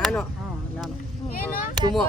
ನಾನು ಸುಮೋ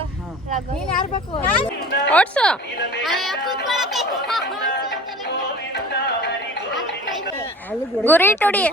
ಗುರಿ ಟೊಡಿ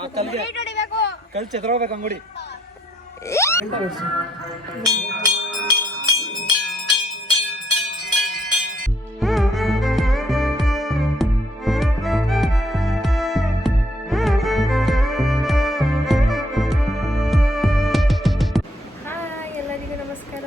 ಕಲ್ ಚೆದ್ರೋಬೇಕು ಅಂಗುಡಿ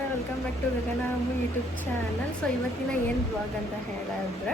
welcome back to Gagana Ammu YouTube channel. So ಇವತ್ತಿನ ಏನು ಬ್ಲಾಗ್ ಅಂತ ಹೇಳಿದ್ರೆ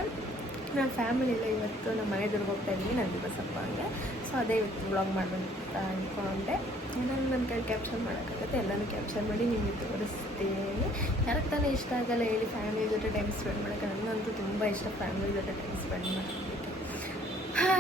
ನಮ್ಮ ಫ್ಯಾಮಿಲಿಲ್ಲ ಇವತ್ತು ನಮ್ಮ ಮನೆಯವ್ರಿಗೆ ಹೋಗ್ತಾ ಇದ್ದೀನಿ ನಂದಿ ಬಸಪ್ಪ ಹಂಗೆ. ಸೊ ಅದೇ ಇವತ್ತು ಬ್ಲಾಗ್ ಮಾಡಬೇಕಂತ ಅಂದ್ಕೊಂಡೆ. ಏನಾದ್ರು ನನ್ನ ಕೈ ಕ್ಯಾಪ್ಚರ್ ಮಾಡೋಕ್ಕಾಗುತ್ತೆ ಎಲ್ಲನೂ ಕ್ಯಾಪ್ಚರ್ ಮಾಡಿ ನಿಮಗೆ ತೋರಿಸ್ತೀನಿ. ಯಾರಿಗೆ ತಾನೇ ಇಷ್ಟ ಆಗಲ್ಲ ಹೇಳಿ ಫ್ಯಾಮಿಲಿ ಜೊತೆ ಟೈಮ್ ಸ್ಪೆಂಡ್ ಮಾಡೋಕ್ಕೆ. ನನಗಂತೂ ತುಂಬ ಇಷ್ಟ ಫ್ಯಾಮಿಲಿ ಜೊತೆ ಟೈಮ್ ಸ್ಪೆಂಡ್ ಮಾಡೋಕ್ಕೆ.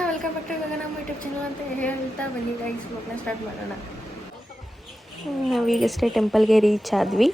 Welcome back to Gagana Ammu YouTube channel ಅಂತ ಹೇಳ್ತಾ ಬನ್ನಿ ಗೈಸ್ ಬ್ಲಾಗ್ನ ಸ್ಟಾರ್ಟ್ ಮಾಡೋಣ. ನಾವೀಗಷ್ಟೇ ಟೆಂಪಲ್ಗೆ ರೀಚ್ ಆದ್ವಿ.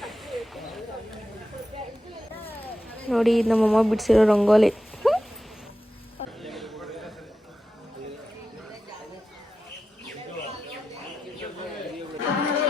ನೋಡಿ ನಮ್ಮಮ್ಮ ಬಿಡಿಸಿರೋ ರಂಗೋಲಿ.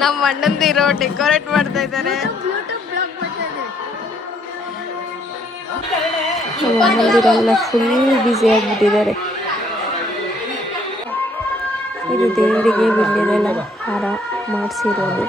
ನಮ್ಮ ಅಣ್ಣಂದಿರೋ ಡೆಕೋರೇಟ್ ಮಾಡ್ತಾ ಇದ್ದಾರೆ. ನಮ್ಮ ಅಣ್ಣಂದಿರೆಲ್ಲ ಫುಲ್ ಬ್ಯುಸಿ ಆಗಿಬಿಟ್ಟಿದ್ದಾರೆ. ಇದು ದೇವರಿಗೆ ವಿಳ್ಯದೆಲ್ಲ ಹಾರ ಮಾಡಿಸಿರೋದು.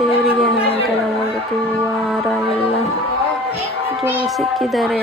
ದೇವರಿಗೆ ಅಲಂಕಾರ ಮಾಡೋಕ್ಕೆ ಹಾರ ಎಲ್ಲ ಸಿಕ್ಕಿದ್ದಾರೆ.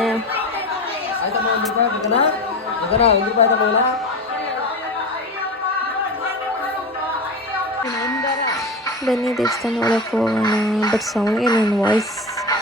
ಬನ್ನಿ ದೇವಸ್ಥಾನ ಒಳಗೆ ಹೋಗೋಣ. ಬಟ್ ಸೌಂಡ್ಗೆ ನನ್ನ ವಾಯ್ಸ್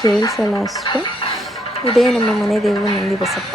ಕೇಳಿಸಲ್ಲ ಅಷ್ಟು. ಇದೇ ನಮ್ಮ ಮನೆ ದೇವರು ನಂದಿ ಬಸಪ್ಪ.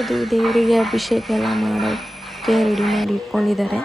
ಇದು ದೇವರಿಗೆ ಅಭಿಷೇಕ ಎಲ್ಲ ಮಾಡೋಕ್ಕೆ ರೆಡಿ ಮಾಡಿ ಇಟ್ಕೊಂಡಿದ್ದಾರೆ.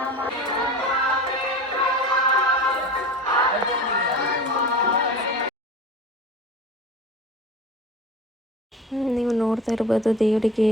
ನೀವು ನೋಡ್ತಾ ಇರ್ಬೋದು ದೇವರಿಗೆ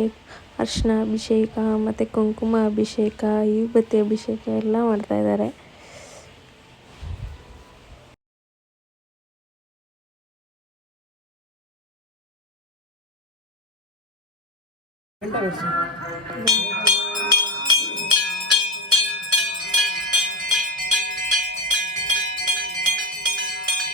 ಅರ್ಶಿನ ಅಭಿಷೇಕ ಮತ್ತು ಕುಂಕುಮ ಅಭಿಷೇಕ, ವಿಭೂತಿ ಅಭಿಷೇಕ ಎಲ್ಲ ಮಾಡ್ತಾ ಇದ್ದಾರೆ.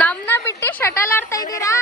ನಮ್ನ ಬಿಟ್ಟು ಶಟಲ್ ಆಡ್ತಾ ಇದ್ದೀರಾ?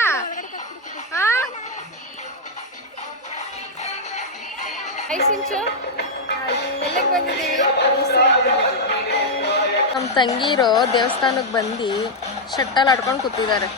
ನಮ್ಮ ತಂಗಿರೋ ದೇವಸ್ಥಾನಕ್ಕೆ ಬಂದು ಶಟಲ್ ಆಡ್ಕೊಂಡು ಕೂತಿದ್ದಾರೆ.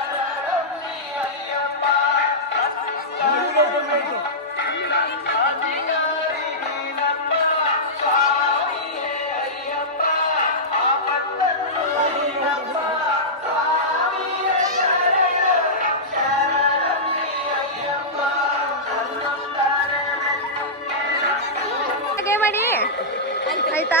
ಆಯ್ತಾ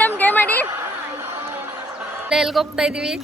ನಮ್ಗೆ ಮಾಡಿ ಎಲ್ಗೆ ಹೋಗ್ತಾ ಇದೀವಿ?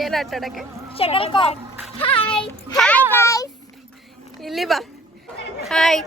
ಏನ್ ಆಟ ಆಡಕ್ಕೆ? ಇಲ್ಲಿ ಬಾ. ಹಾಯ್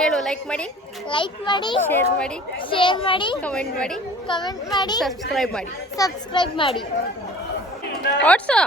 ಹೇಳು. ಲೈಕ್ ಮಾಡಿ ಶೇರ್ ಮಾಡಿ ಕಮೆಂಟ್ ಮಾಡಿ ಸಬ್ಸ್ಕ್ರೈಬ್ ಮಾಡಿ ವಾಟ್ಸಾ.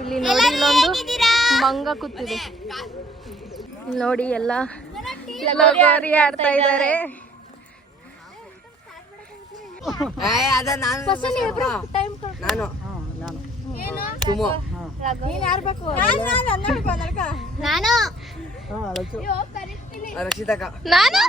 ಇಲ್ಲಿ ನೋಡಿ ಇಲ್ಲೊಂದು ಮಂಗ ಕೂತಿದೆ ನೋಡಿ. ಎಲ್ಲ ಗೋರಿ ಆಡ್ತಾ ಇದ್ದಾರೆ. ನಾನು ಸುಮೋ ನಾನು ರಕ್ಷಿತಕ್ಕ ನಾನು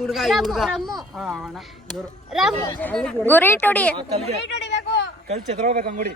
ಹುಡುಗ ಗುರಿ ಟೊಡಿ ಕಲ್ ಚೆದ್ರೋಗ್ಬೇಕು ಅಂಗುಡಿ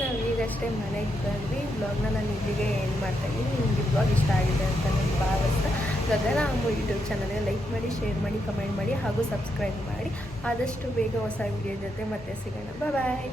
ನಾವೀಗಷ್ಟೇ ಮನೆಗೆ ಬಂದ್ವಿ ಬ್ಲಾಗ್ನ ನಾನು ಇಲ್ಲಿಗೆ ಏನು ಮಾಡ್ತಾ ಇದ್ದೀನಿ. ನಿಮಗೆ ಬ್ಲಾಗ್ ಇಷ್ಟ ಆಗಿದೆ ಅಂತ ನಾನು ಭಾವಿಸ್ತಾ ಗಗನ ಅಮ್ಮು ಯೂಟ್ಯೂಬ್ ಚಾನಲ್ಗೆ ಲೈಕ್ ಮಾಡಿ, ಶೇರ್ ಮಾಡಿ, ಕಮೆಂಟ್ ಮಾಡಿ ಹಾಗೂ ಸಬ್ಸ್ಕ್ರೈಬ್ ಮಾಡಿ. ಆದಷ್ಟು ಬೇಗ ಹೊಸ ವಿಡಿಯೋ ಜೊತೆ ಮತ್ತೆ ಸಿಗೋಣ. ಬಾಯ್.